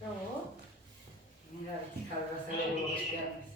Bravo. Mirati calvasele ulostiatis.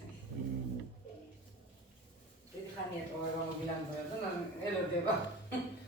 Ეთხანია თორემ მოგილანგორა და ელოდება.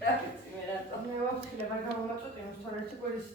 რაკეცი მე რატო? მე ვაფრთხილებ არ გამომაწვდიო თორემ კვირის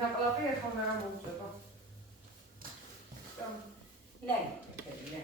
ნაკლაპი ეხლა არ მოუწება. ნაი, ეკეთე.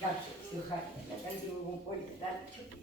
გაბჭი, სიხარია და გაიგო პოლიტა და ჩუპი.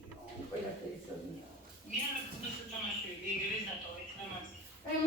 ყველაფერი სოდნია. მე არ გძნობ თამაში ვიგრის დატოვეთ ამაზე.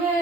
მე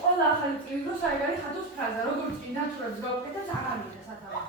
ყველა ახალი წლის დროს აიგარი ხატოს ფრაზა, როგორც კი ნატურებს გავუკეთებთ, აღარ მინდა სათავე.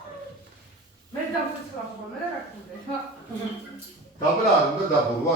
მე დავსაცლავ მე რა გქონდა. დაბლა უნდა დაბურვა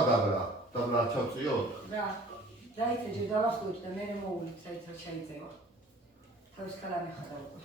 დაბლა ჩავწიოთ. რა. დაიწეჯე დავახუჭ და მე მოვული საერთოდ შეიძლება. თავის კალამი ხარ უკვე.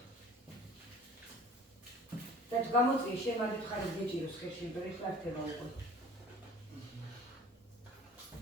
და თუ გამოწიე შემართ ხარი გეჭიროს ხერში ბერიხლართება უკვე.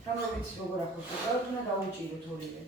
თამოვიც როგორ ახოს და უნდა დაუჭიროთ ორივე.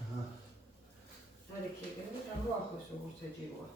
აჰა. დარეკეგერა და რო ახოს როგორც ეჭიროა.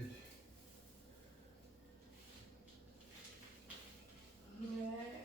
ეთი.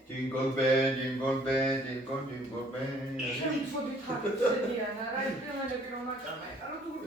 Jingle bell, jingle bell, jingle bell. შენ ფოდი თარცედიანა რა იმენები რომ აჭამე.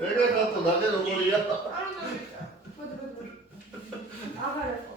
ეგა ხატო დაგე როგორია? აღარ ეყო.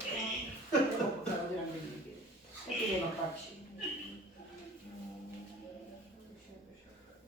ეკიდება პარკში.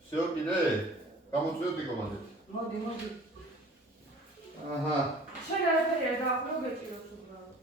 всё კიდე? გამოწვიოთ იკომაზე. მოდი. აჰა. შენ არაფერი არ დააყოლო გეჭიროს უბრალოდ.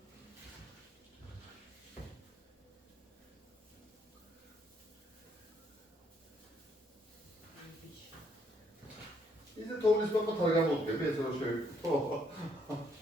ისე თოვლის პაპა თარ გამოვდგები ეს რა შევიკეთო.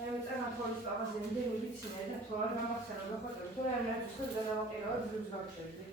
აი მე წამა თოვლის პაპაზე იმდენი ვიცინე და თუ არ გამახსენო გახოჭრე თუ არ მეცხოვ და დავაყირავ ძუძ გავშევდი.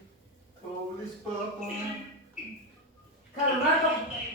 თოვლის პაპა. Cara,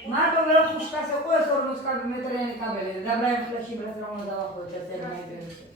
Marco me lo fustasse questo non scambio mettere nei capelli, da breve flash per trovare da abajo, già sei mai interessato.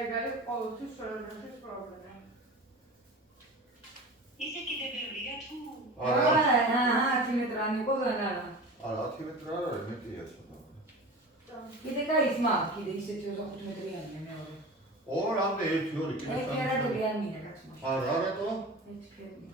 ეგარი ყოველთვის შორებაშის პრობლემა. ისე კიდევია თუ Ah, ti metteranno cosa nada. არა 10 მეტრი არ არის მეტია ცოტა. Კიდე кай სმა, კიდე ისეთი 25 მეტრიანი მე მეორე. ორამდე 1 2 კიდე ეს კი არა დებიანი კაცმა. არა რატო? ეს ფერმი.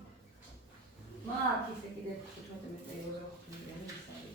მა კიდე 15 მეტრი 25 მეტრიანი ისარი.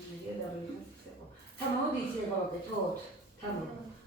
იმედია დავიხსენო. თამოდი ისე გავაკეთოთ. თამო.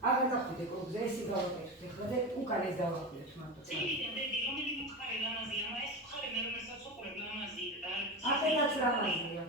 აღარ დახვიდე კრუგზე ეს გავაკეთოთ ახლა და უკან ეს დავახვიდეთ მარტო. წინდები რომელი მხარე ლამაზია, მაგრამ ეს მხარე მე რომელსაც უყურებ ლამაზია და აფეთაც ლამაზია.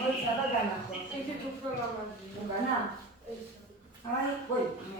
მოიცა განახო. ისეთ უფრო ლამაზია. უკანა?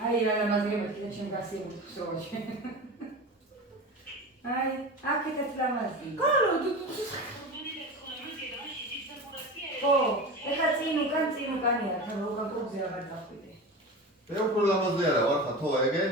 აი რა ლამაზია მეთქი და ჩემ გასიებული ხსოვაში. აი, აქეთაც ლამაზია. კარო, ო, ეხლა წინ უკანია, თან უკან კრუგზე აღარ დახვიდე. მე უფრო ლამაზი არა ვარ ხა თო ეგე?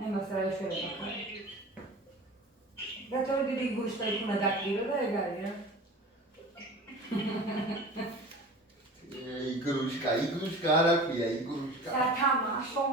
აი მას რა შეერება. და თორე დიდი გუშტა იქნა დაკირო და ეგ არის რა. იგრუშკა არა ქვია იგრუშკა. სათამაშო.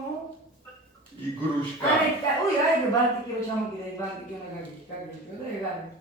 იგრუშკა. აი ბალტიკი რო ჩამოკიდე, ბალტიკი უნდა გაგიჭო და ეგ არის.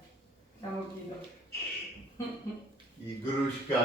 ჩამოკიდო. იგრუშკა.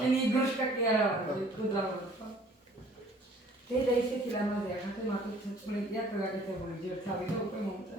შენ იგრუშკა კი არა ვარ, თუ დავაყო. დედა ისეთი ლამაზია, ხათე მარტო წმულია გაგაკეთებული ჯერ თავი და უკვე მომწა.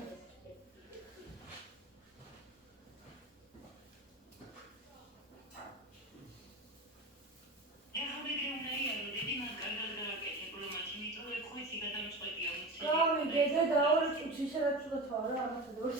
დედა დაორ წუთისა და ცუდად ვარ რა ამასაც დორ.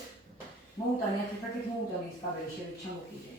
მოუტანი აქეთ მოუტანი ის კაბელი შევით ჩამოკიდე.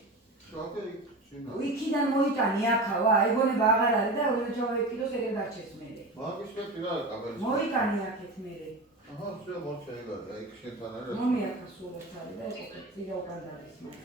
შოქე შენ. იქიდან მოიტანი აქავა, ეგონება აღარ არის და უნდა ჩავეკიდოს ეგრე დარჩეს მერე. მაგის მეტი რა კაბელი. მოიტანი აქეთ მერე. აჰა, всё მოჩა ეგ არის, აი შენთან არის. მომიაკა სულაც არის და ეს წინა უკან არის მაგ.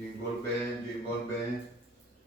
Jingle bell.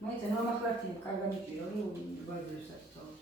მაიცა ნორმახლართი კარგად მიჭირო, ვაიბრებსაც თავს.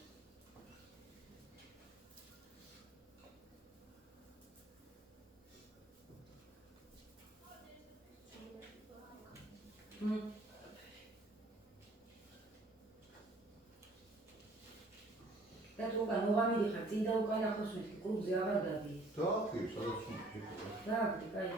და თუ უკან მოღამიდი ხარ, წინ და უკან ახოს მეთქი, კრუგზე აღარ დადი. დაახი, სადაც უნდა. დააგდი, კაი.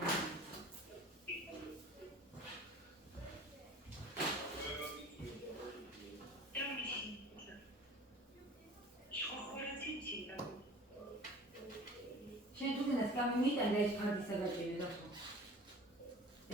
შენ თუ გინდა კამი მიიტან და ეს ფარდისა გაჭირე და ხო.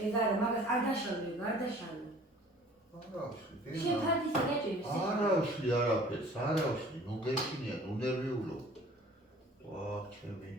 ეგ არა, მაგას არ დაშალე, არ დაშალე. არავში, შენ ფარდისა გაჭირე. არავში არაფერს, არავში, ნუ გექინია, ნუ ნერვიულო. ვა, ჩემი.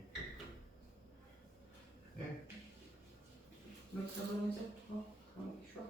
მოცაბონზე ხო, ხომიშო.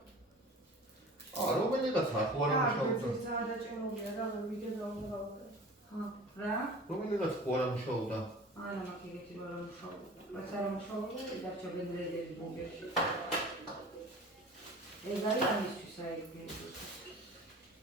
რომელიღაც ახ არ მუშაობდა. ეს საადაჭემობია რა ვიდეო დავუღალე. ხო, რა? რომელიღაც ხო არ მუშაობდა. არა, მაგ ეგეთი რა მუშაობდა. რაც არ მუშაობდა, დარჩა ბენდრეიდები ბუნკერში. ეგ არის ამისთვის აიგებს.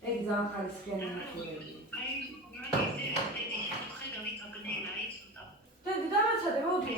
ეგ ძალიან ხარისხიანი მეთოდები. აი, მაგაზე ესეთი შეხედავი კაბინეტი აიწოდა. დედი დამაცადე მოდი.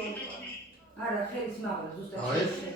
არა, ხელის მაღლა ზუსტად.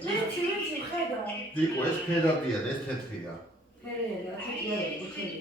ვიცი, ხედავ. დიკო, ეს ფერადია, ეს თეთრია. ფერელი, ასეთი არის, გუთელი.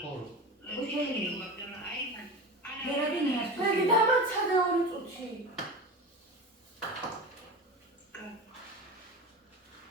ხო. ფერადი ნიას. დედი დამაცადე 2 წუთში.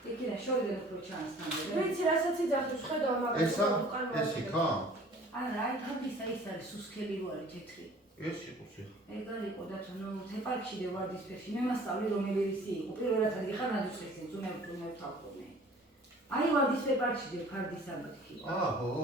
იქიდან შორიდან უფრო ჩანს ნამდვილად. ვიცი, რასაც იძახის ხედავ მაგას. ეს იქა? არა, აი თავისა ის არის სუსქელი ვარი თეთრი. ეს იყოს იქ. ეგ არის ყოდათო, ნუ თეპარკში და ვარდისფერში. მე მასწავლი რომელი ისი იყო. პირველად დიხარ ნადუსხესენს, უმევ თავქონე. აი ვარდისფერ პარკში და ფარდის ამეთქი. ხო,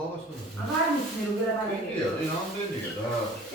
ამას უნდა. აღარ მისმე რო გერაბარები. იდეა, რამდენია და.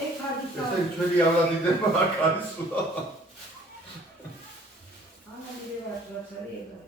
ეგ ფარდის ესე ჩვენი ავლადიდება აქ არის სულა. ანა მირევა რაც არის ეგ არის.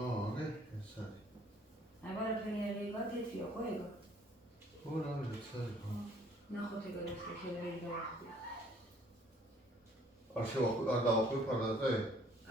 ოგე, ეს არის. აი ვარაფერი ვადეთიო ხო ეგ? ხო, რა ვიცი, ეს არის. ნახოთ ეგ არის ხელები დავახდი. არ დავახვი ფარდაზე?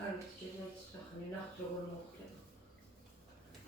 არ ვიცი, შეიძლება ნახოთ როგორ მოხდება.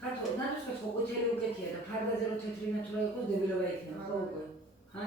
ხათო, ნადუსხეს ხო ყვითელი უკეთია და ფარდაზე რო თეთრი ნათურა იყოს დებილობა იქნება, ხო უკვე? ჰა?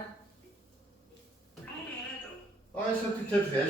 აი ესეთი თეთრია,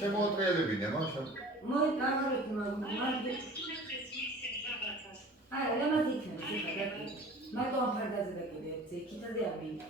შემოატრიალებინე, მაშა. მოი დაგარეთ მაგ არა, ლამაზი იქნება, ხა, მაგრამ ფარდაზე დაკიდე, იქითაზე აბინე.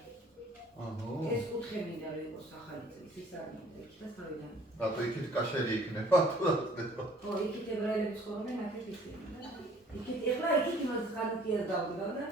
ეს კუთხემინდა რომ იყოს ახალი წლის, ის არ მინდა, იქითაც თავიდან. რატო იქით კაშერი იქნება, თუ რა ხდება? ხო, იქით ებრაელები ცხოვრობენ, აქეთ იქნება. იქით, ეხლა იქით იმას ხანუკიას დავდგა და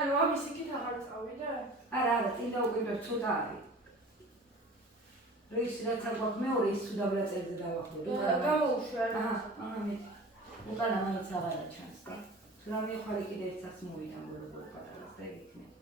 ანუ ამის იქით აღარ წავიდა? არა, წინ დაუკვირდებ ცოტა არის. ის რაც არ გვაქვს მეორე, ის თუ დაბლაწერზე დავახლებე. გამოუშვი არა. მე უკანა მაინც აღარა ჩანს და რა მიხარი კიდე ერთსაც მოვიდა მოგებულ პატარას და იქნება.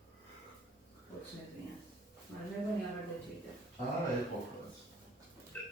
ოცნებიან. მაგრამ მე მგონი აღარ დაჭირდა. არა, ეს ყოფილას.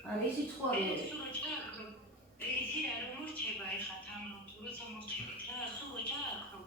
არა, ისი ცხოვრება. ისი არ მორჩება ეხა თამრო, თუ როცა მორჩებით რა, სულ ოჯახო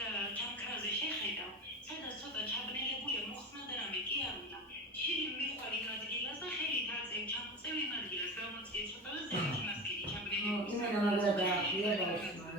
და თამქრაზე შეხედავ, სადაც ცოტა ჩაბნელებულია, მოხსნა რამე კი არ უნდა. შირი მიხვალ იმ ადგილას და ხელით აწევ, ჩამოწევ იმ ადგილას, გამოწიე ცოტა და ზევით იმას კიდე ჩაბნელებულია. იმენა მაგრა დაახია ბავშვმა.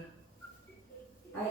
აი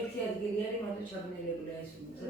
ერთი ადგილი არის, მაგრამ ჩაბნელებულია ეს უნდა.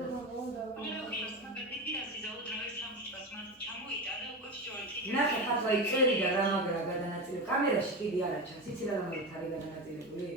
ნახე ხათვა იწერი და რა მაგრა გადანაწილებული. კამერაში კიდე არა ჩანს, იცი რა მაგით არის გადანაწილებული?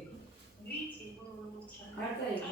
ვიცი, მოუცა. არ დაიგო.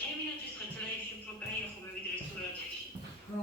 ჩემინათვის ხა ძლაიფში უფრო კაია ხომ ვიდრე სურათებში. ხო.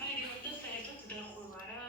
აი როდა საერთოდ დახურვა რა.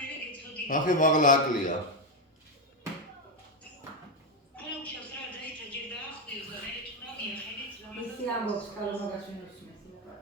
მე გეცოდი. ახე მაღლა აკლია. ისი ამბობს კალო მაგას ვინოს მესინა.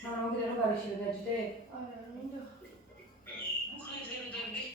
სამოგიდა რომ გარიში დაჯდე? არა.